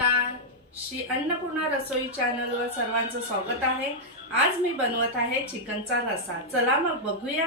नमस्कार, श्री अन्नपूर्णा रसोई चॅनलवर सर्वांचं स्वागत आहे। आज मी बनवत आहे चिकनचा रस्सा। चला मग बघूया।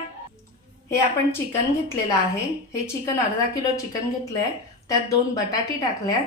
हे आपण चिकन घेतलेलं आहे। हे चिकन अर्धा किलो चिकन घेतलंय, त्यात 2 बटाटे टाकल्या।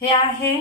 हे आहे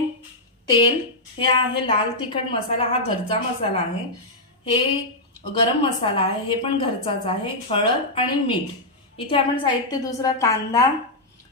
तेल, हे आहे लाल तिखट मसाला, हा घरचा मसाला आहे। हे गरम मसाला आहे, हे पण घरचाच आहे। हळद आणि मीठ। इथे आपण साहित्य दुसरा कांदा,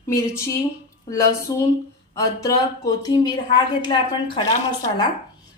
मिरची, लसूण, अद्रक, कोथिंबीर हा घेतला आपण खडा मसाला,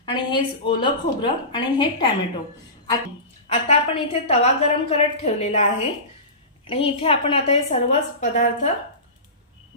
आणि हे ओलं खोबरं आणि हे टोमॅटो। आता आपण इथे तवा गरम करत ठेवलेला आहे आणि इथे आपण आता हे सर्व पदार्थ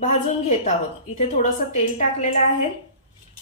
भाजून घेत आहोत। इथे थोडंसं तेल टाकलेलं आहे।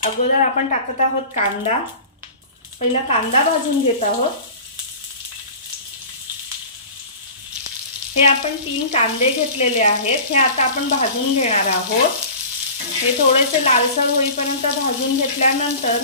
अगोदर आपण टाकत आहोत कांदा। पहिला कांदा भाजून घेत आहोत। हे आपण 3 कांदे घेतलेले आहेत, हे आता आपण भाजून घेणार आहोत। हे थोडेसे लालसर होईपर्यंत भाजून घेतल्यानंतर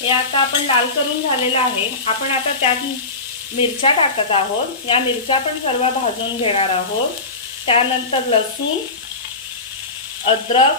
हे आता आपण लाल करून झालेलं आहे। आपण आता त्यात मिरच्या टाकत आहोत। या मिरच्या पण सर्व भाजून घेणार आहोत। त्यानंतर लसूण, अद्रक,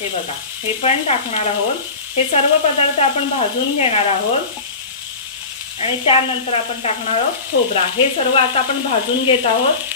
हे बघा हे पण टाकणार आहोत। हे सर्व पदार्थ आपण भाजून घेणार आहोत आणि त्यानंतर आपण टाकणार आहोत खोबरा। हे सर्व आता आपण भाजून घेत आहोत।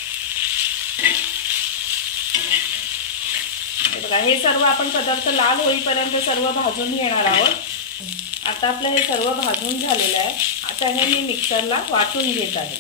बघा हे सर्व आपण पदार्थ लाल होईपर्यंत सर्व भाजून घेणार आहोत। आता आपलं हे सर्व भाजून झालेलं आहे। आता हे मी मिक्सरला वाटून घेत आहे।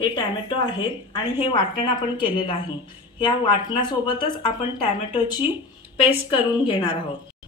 हे टोमॅटो आहेत आणि हे वाटण आपण केलेलं आहे। या वाटणासोबतच आपण टोमॅटोची पेस्ट करून घेणार आहोत।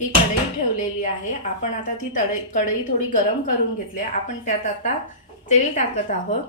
ही कढई ठेवलेली आहे। आपण आता ती कढई थोडी गरम करून घेतली। आपण त्यात आता तेल टाकत आहोत।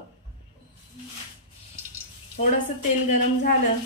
थोडंसं तेल गरम झालं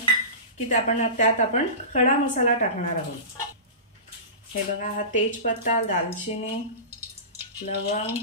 की त्यात आपण खडा मसाला टाकणार आहोत। हे बघा हा तेजपत्ता, दालचिनी, लवंग।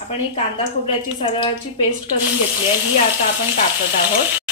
आपण ही कांदा खोबऱ्याची सर्वाची पेस्ट करून घेतली आहे, ही आता आपण टाकत आहोत।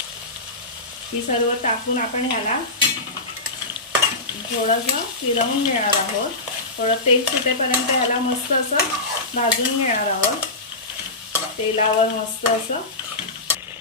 ही सर्व टाकून आपण ह्याला थोडंसं फिरवून घेणार आहोत। थोडं तेल सुटेपर्यंत ह्याला मस्त असं भाजून घेणार आहोत, तेलावर मस्त असं।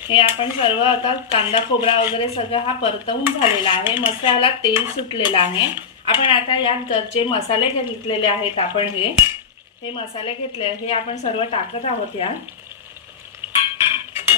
हे आपण सर्व आता कांदा खोबरा वगैरे सगळं हा परतवून झालेला आहे। मस्त ह्याला तेल सुटलेलं आहे। आपण आता यात जे मसाले घेतलेले आहेत, आपण हे मसाले घेतले, हे आपण सर्व टाकत आहोत यात।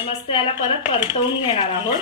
मस्त याला परत परतवून घेणार आहोत।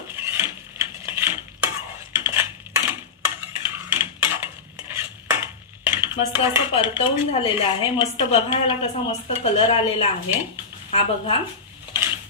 मस्त असं परतवून झालेलं आहे। मस्त बघा याला कसा मस्त कलर आलेला आहे। हा बघा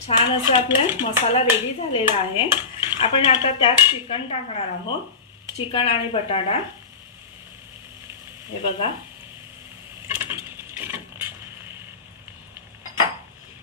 छान असं आपला मसाला रेडी झालेला आहे। आपण आता त्यात चिकन टाकणार आहोत, चिकन आणि बटाटा। हे बघा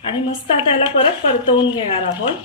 आणि मस्त आता याला परत परतवून घेणार आहोत।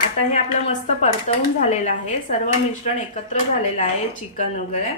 आता हे आपलं मस्त परतवून झालेलं आहे। सर्व मिश्रण एकत्र झालेलं आहे, चिकन वगैरे।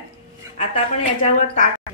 आता आपण याच्यावर ताट,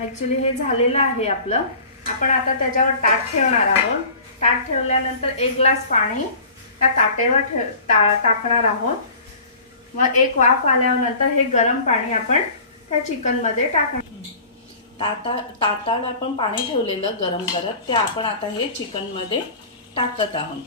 ऍक्च्युली हे झालेलं आहे आपलं। आपण आता त्याच्यावर ताट ठेवणार आहोत। ताट ठेवल्यानंतर 1 ग्लास पाणी त्या ताटेवर टाकणार आहोत। मग एक वाफ आल्यानंतर हे गरम पाणी आपण त्या चिकन मध्ये टाकणार। ताटावर आपण पाणी ठेवलेलं गरम करत, ते आपण आता हे चिकन मध्ये टाकत आहोत।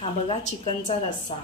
हा बघा चिकनचा रस्सा।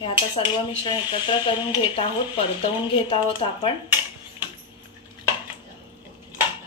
हे आता सर्व मिश्रण एकत्र करून घेत आहोत, परतवून घेत आहोत आपण।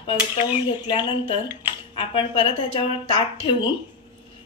परतवून घेतल्यानंतर आपण परत ह्याच्यावर ताट ठेवून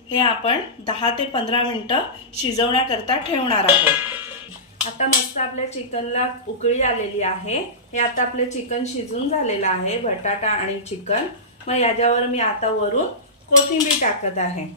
हे आपण 10 ते 15 मिनिटं शिजवण्याकरता ठेवणार आहोत। आता मस्त आपल्या चिकनला उकळी आलेली आहे। हे आता आपले चिकन शिजून झालेलं आहे, बटाटा आणि चिकन। मग याच्यावर मी आता वरून कोथिंबीर टाकत आहे।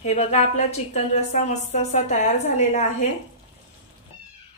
हे बघा आपला चिकन रस्सा मस्त असा तयार झालेला आहे।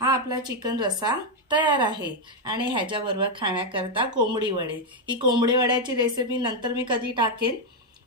हा आपला चिकन रस्सा तयार आहे। आणि ह्याच्याबरोबर खाण्याकरता कोंबडी वडे। ही कोंबडी वड्याची रेसिपी नंतर मी कधी टाकेन,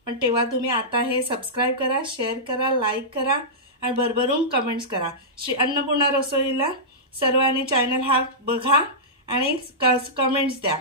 पण तेव्हा तुम्ही आता हे सबस्क्राइब करा, शेअर करा, लाईक करा आणि भरभरून कमेंट्स करा। श्री अन्नपूर्णा रसोईला सर्वांनी चॅनल हा बघा आणि कमेंट्स द्या।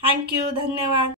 थँक्यू, धन्यवाद।